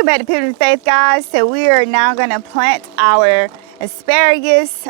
Welcome back to Pivot of Faith, guys. So we are now going to plant our asparagus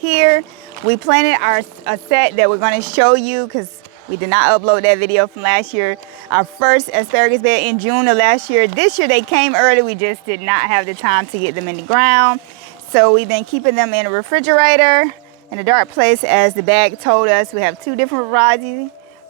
here. We planted a set that we're going to show you because we did not upload that video from last year. Our first asparagus bed in June of last year. This year they came early. We just did not have the time to get them in the ground. So we've been keeping them in a refrigerator in a dark place, as the bag told us. We have two different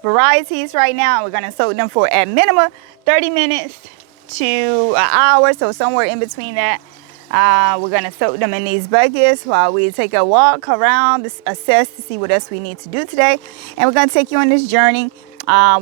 varieties right now. We're going to soak them for at minimum 30 minutes to an hour, so somewhere in between that. We're going to soak them in these buckets while we take a walk around, assess to see what else we need to do today. And we're going to take you on this journey.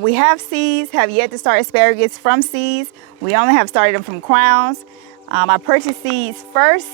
We have seeds, have yet to start asparagus from seeds. We only have started them from crowns. I purchased seeds first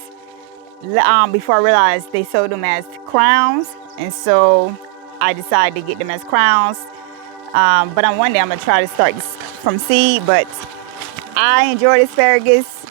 before I realized they sold them as crowns, and so I decided to get them as crowns. But on one day I'm going to try to start this from seed. But I enjoyed asparagus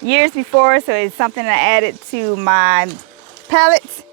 years before, so it's something I added to my palate.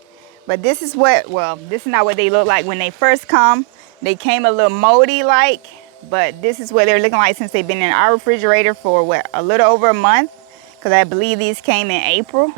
But this is what, well, this is not what they look like when they first come. They came a little moldy like, but this is what they're looking like since they've been in our refrigerator for what, a little over a month, because I believe these came in April,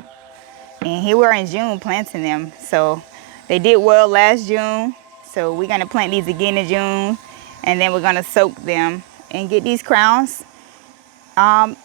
and here we are in June planting them. So they did well last June, so we're going to plant these again in June, and then we're going to soak them and get these crowns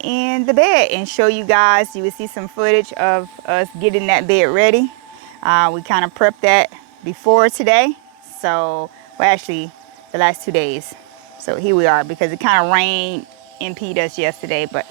in the bed and show you guys. You will see some footage of us getting that bed ready. We kind of prepped that before today, so well, actually the last 2 days. So here we are, because it kind of rained, impeded us yesterday. But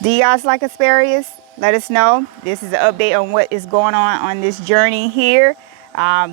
do you guys like asparagus? Let us know. This is an update on what is going on this journey here.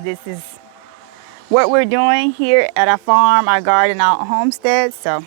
This is what we're doing here at our farm, our garden, our homestead. So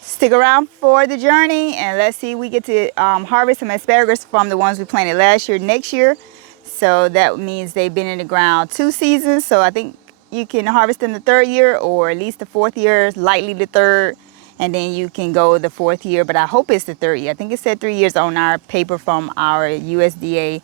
stick around for the journey, and let's see if we get to harvest some asparagus from the ones we planted last year, next year. So that means they've been in the ground 2 seasons. So I think you can harvest them the 3rd year, or at least the 4th year, likely the 3rd. And then you can go the 4th year, but I hope it's the 3rd year. I think it said 3 years on our paper from our USDA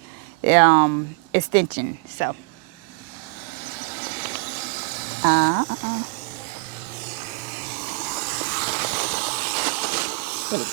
extension. So,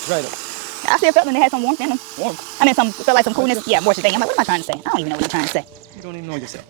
Right up. I still felt when they had some warmth in them. Warm. I mean, felt like some coolness. Yeah, moisture thing. I'm like, what am I trying to say? I don't even know what I'm trying to say. You don't even know yourself.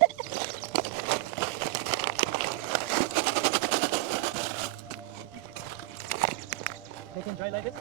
They can dry like this?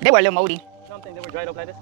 They were a little moldy. Something they were dried up like this?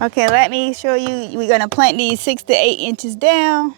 Okay, let me show you. We're gonna plant these 6 to 8 inches down.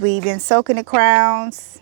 We've been soaking the crowns.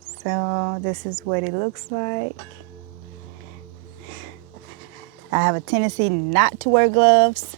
So this is what it looks like. I have a tendency not to wear gloves.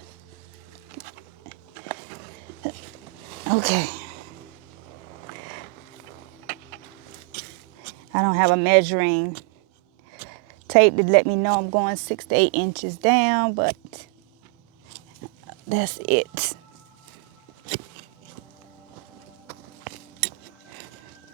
Okay. I don't have a measuring tape to let me know I'm going 6 to 8 inches down, but that's it.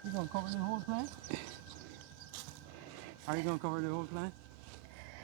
You gonna cover the whole plant? Are you gonna cover the whole plant?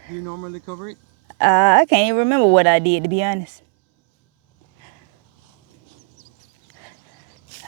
Do you normally cover it? I can't even remember what I did, to be honest.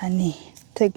I need to.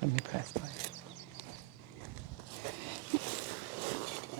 Let me pass by.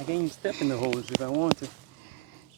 I can even step in the holes if I want to.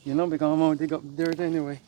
You know, because I'm gonna dig up dirt anyway.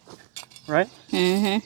Right? Mm-hmm.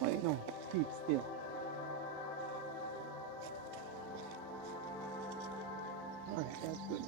Wait, no. Keep still. Alright, that's good.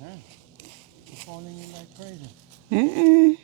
Yeah. falling in like crazy. Mm-mm.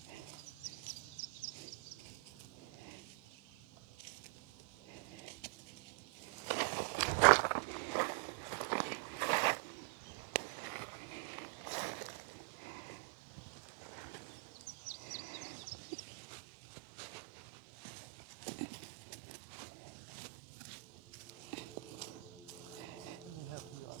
Let me help you out.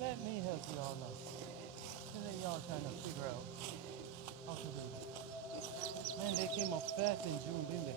Let me help you all now. Today y'all trying to figure out how to do this. Man, they came up fast in June, didn't they?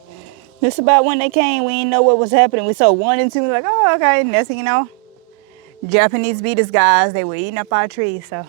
This about when they came, we didn't know what was happening. We saw 1 and 2, like, oh, okay. Next thing you know, Japanese beetles guys, they were eating up our trees, so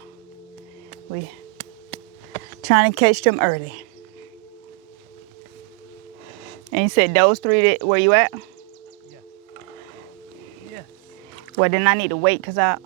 we trying to catch them early. And you said those 3, that, where you at? Yeah. Yes. Well, then I need to wait, because I...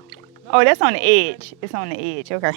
No, Oh, no, that's the on the hole is edge. ready. It's on the edge, okay.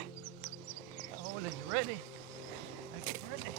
The hole is ready. Like it's ready.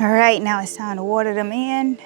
All right, now it's time to water them in.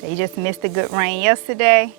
They just missed a good rain yesterday,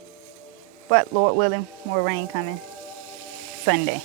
but Lord willing, more rain coming Sunday.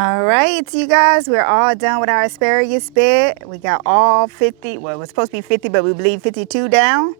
All right, you guys, we're all done with our asparagus bed. We got all 50, well, it was supposed to be 50, but we believe 52 down.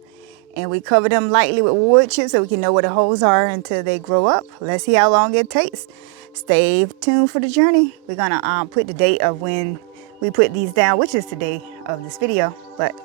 And we cover them lightly with wood chips so we can know where the holes are until they grow up. Let's see how long it takes. Stay tuned for the journey. We're gonna put the date of when we put these down, which is today of this video. But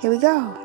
here we go.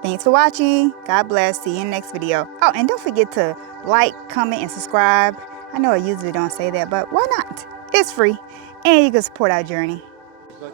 Thanks for watching. God bless. See you in the next video. Oh, and don't forget to like, comment, and subscribe. I know I usually don't say that, but why not? It's free, and you can support our journey.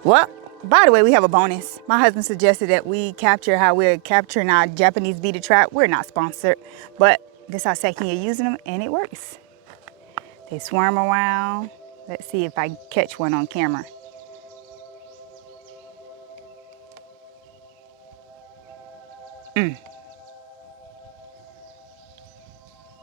Well, by the way, we have a bonus. My husband suggested that we capture how we're capturing our Japanese beetle trap. We're not sponsored, but this is our second year using them, and it works. They swarm around. Let's see if I catch one on camera.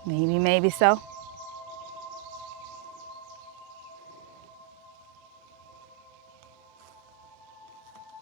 Maybe, maybe so.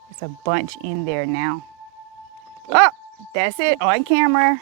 There's a bunch in there now. Oh, that's it on camera.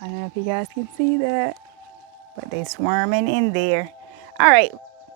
I don't know if you guys can see that, but they swarming in there. All right,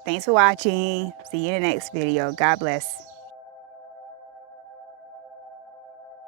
thanks for watching. See you in the next video. God bless.